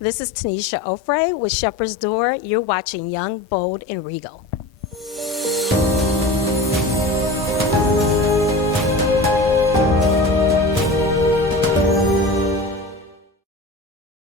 This is Tunisia Offray with Shepherd's Door. You're watching Young, Bold, and Regal.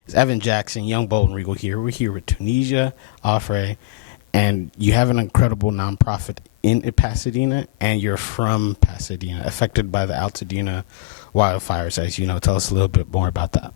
It's Evan Jackson, Young, Bold, and Regal here. We're here with Tunisia Offray, and you have an incredible nonprofit in Pasadena, and you're from Pasadena, affected by the Altadena Wildfires, as you know. Tell us a little bit more about that.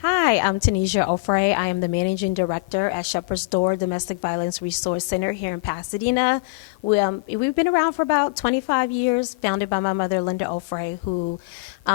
Hi, I'm Tunisia Offray. I am the Managing Director at Shepherd's Door Domestic Violence Resource Center here in Pasadena. We've been around for about 25 years, founded by my mother, Linda Offray, who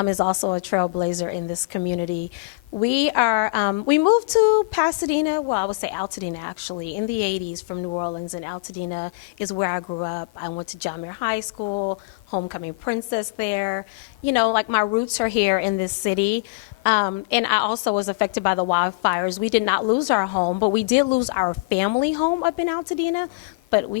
is also a trailblazer in this community. We moved to Pasadena, well, I would say Altadena actually, in the 80s from New Orleans, and Altadena is where I grew up. I went to John Muir High School, homecoming princess there. You know, like my roots are here in this city. And I also was affected by the wildfires. We did not lose our home, but we did lose our family home up in Altadena, but we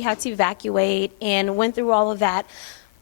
had to evacuate and went through all of that.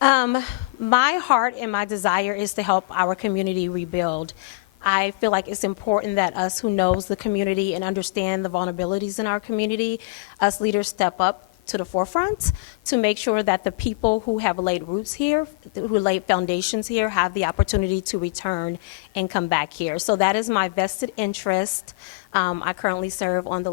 My heart and my desire is to help our community rebuild. I feel like it's important that us who knows the community and understand the vulnerabilities in our community, us leaders step up to the forefront to make sure that the people who have laid roots here, who laid foundations here, have the opportunity to return and come back here. So that is my vested interest. I currently serve on the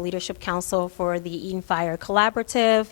Leadership Council for the Eaton Fire Collaborative.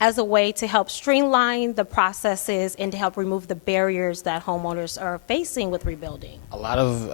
As a way to help streamline the processes and to help remove the barriers that homeowners are facing with rebuilding. A lot of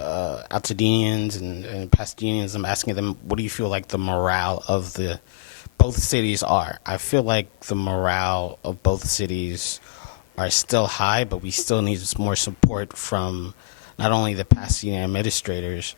Altadenians and Pasadenians, I'm asking them, what do you feel like the morale of both cities are? I feel like the morale of both cities are still high, but we still need more support from not only the Pasadena administrators,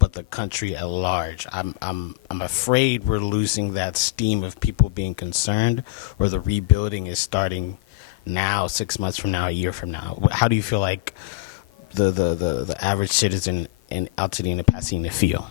but the country at large. I'm afraid we're losing that steam of people being concerned, or the rebuilding is starting now, 6 months from now, a year from now. How do you feel like the average citizen in Altadena, Pasadena feel?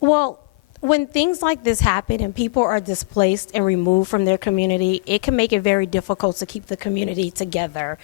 Well, when things like this happen and people are displaced and removed from their community, it can make it very difficult to keep the community together.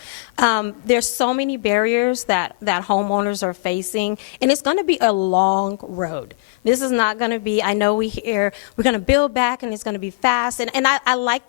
There's so many barriers that homeowners are facing, and it's going to be a long road. This is not going to be, I know we hear we're going to build back and it's going to be fast, and I like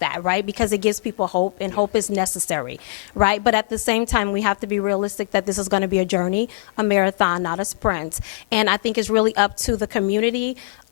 that, right? Because it gives people hope, and hope is necessary, right? But at the same time, we have to be realistic that this is going to be a journey, a marathon, not a sprint. And I think it's really up to the community,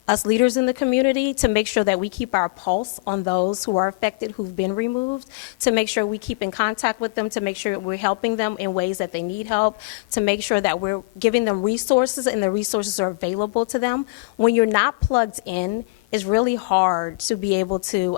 us leaders in the community, to make sure that we keep our pulse on those who are affected, who've been removed, to make sure we keep in contact with them, to make sure we're helping them in ways that they need help, to make sure that we're giving them resources and the resources are available to them. When you're not plugged in, it's really hard to be able to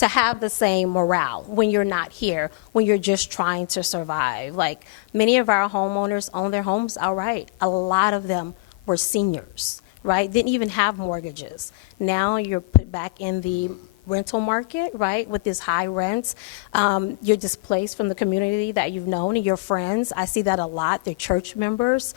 have the same morale when you're not here, when you're just trying to survive. Like, many of our homeowners own their homes outright. A lot of them were seniors, right? Didn't even have mortgages. Now you're put back in the rental market, right, with this high rent. You're displaced from the community that you've known and your friends. I see that a lot. They're church members.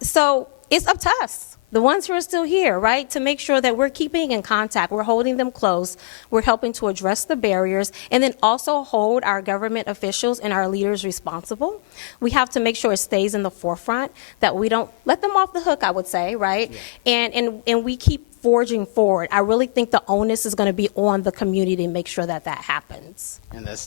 So it's up to us, the ones who are still here, right, to make sure that we're keeping in contact, we're holding them close, we're helping to address the barriers, and then also hold our government officials and our leaders responsible. We have to make sure it stays in the forefront, that we don't let them off the hook, I would say, right? Yeah. And we keep forging forward. I really think the onus is going to be on the community to make sure that happens. And that's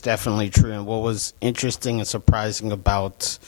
definitely true. And what was interesting and surprising about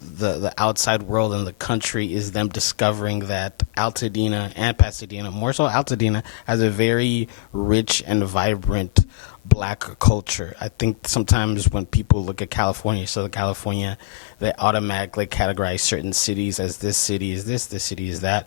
the outside world and the country is them discovering that Altadena and Pasadena, more so Altadena, has a very rich and vibrant black culture. I think sometimes when people look at California, Southern California, they automatically categorize certain cities as this city is this city is that.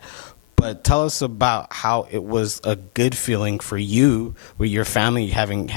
But tell us about how it was a good feeling for you, with your family having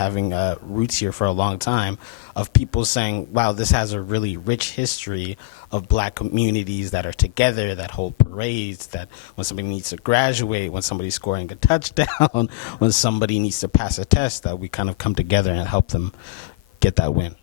roots here for a long time, of people saying, wow, this has a really rich history of black communities that are together, that hold parades, that when somebody needs to graduate, when somebody's scoring a touchdown, when somebody needs to pass a test, that we kind of come together and help them get that win.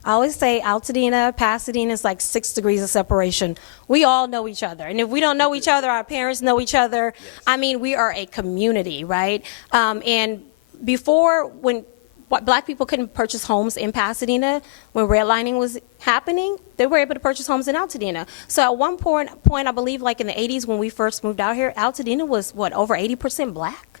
I always say Altadena, Pasadena is like 6 degrees of separation. We all know each other. And if we don't know each other, our parents know each other. Yes. I mean, we are a community, right? And before, when Black people couldn't purchase homes in Pasadena when redlining was happening. They were able to purchase homes in Altadena. So at one point, I believe, like in the 80s when we first moved out here, Altadena was, what, over 80% Black?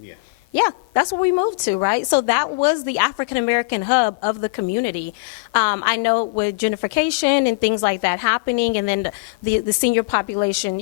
Yeah. Yeah, that's where we moved to, right? So that was the African-American hub of the community. I know with gentrification and things like that happening, and then the senior population,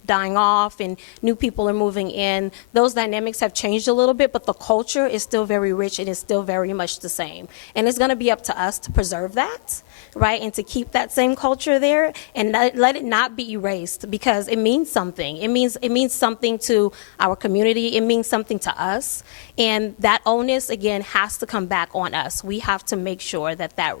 dying off and new people are moving in, those dynamics have changed a little bit, but the culture is still very rich and is still very much the same. And it's going to be up to us to preserve that, right, and to keep that same culture there and let it not be erased, because it means something. It means something to our community. It means something to us. And that onus, again, has to come back on us. We have to make sure that that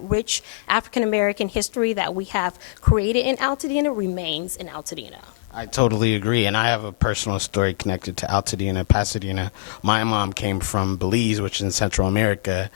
rich African-American history that we have created in Altadena remains in Altadena. I totally agree, and I have a personal story connected to Altadena, Pasadena. My mom came from Belize, which is in Central America.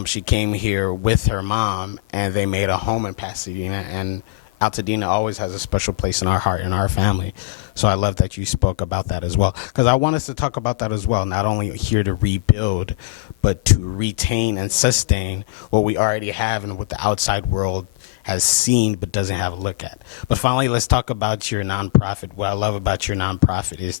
She came here with her mom, and they made a home in Pasadena, and Altadena always has a special place in our heart and our family. So I love that you spoke about that as well, because I want us to talk about that as well, not only here to rebuild, but to retain and sustain what we already have and what the outside world has seen but doesn't have a look at. But finally, let's talk about your nonprofit. What I love about your nonprofit is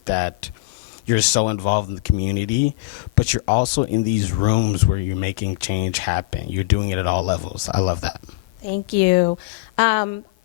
that you're so involved in the community, but you're also in these rooms where you're making change happen. You're doing it at all levels. I love that. Thank you.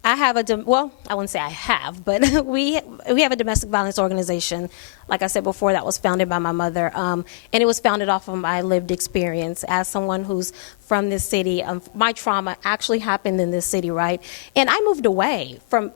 I have I wouldn't say I have, but we have a domestic violence organization, like I said before, that was founded by my mother, and it was founded off of my lived experience as someone who's from this city. My trauma actually happened in this city, right? And I moved away from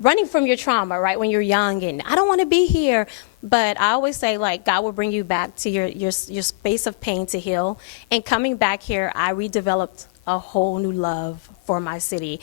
running from your trauma, right, when you're young, and I don't want to be here. But I always say, like, God will bring you back to your space of pain to heal. And coming back here, I redeveloped a whole new love for my city.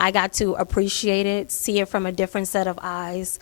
I got to appreciate it, see it from a different set of eyes,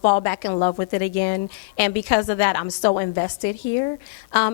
fall back in love with it again. And because of that, I'm so invested here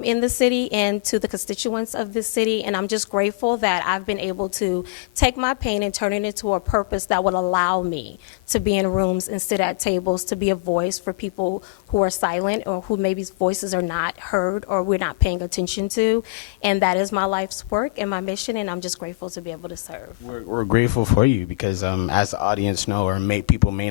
in the city and to the constituents of this city. And I'm just grateful that I've been able to take my pain and turn it into a purpose that would allow me to be in rooms and sit at tables, to be a voice for people who are silent or who maybe voices are not heard or we're not paying attention to. And that is my life's work and my mission, and I'm just grateful to be able to serve. We're grateful for you because as the audience know, or people may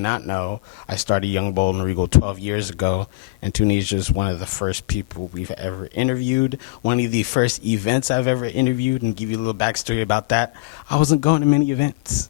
not know, I started Young, Bold, and Regal 12 years ago, and Tunisia is one of the first people we've ever interviewed, one of the first events I've ever interviewed, and give you a little backstory about that. I wasn't going to many events,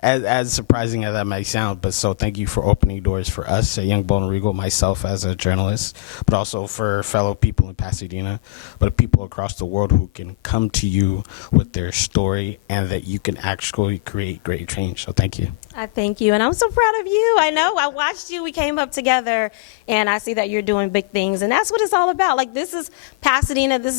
as surprising as that might sound, but so thank you for opening doors for us at Young, Bold, and Regal, myself as a journalist, but also for fellow people in Pasadena, but people across the world who can come to you with their story and that you can actually create great change. So thank you. I thank you, and I'm so proud of you. I know, I watched you. We came up together, and I see that you're doing big things, and that's what it's all about. Like, this is Pasadena, this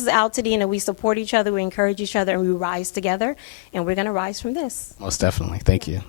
is Altadena. We support each other, we encourage each other, and we rise together, and we're going to rise from this. Most definitely. Thank you.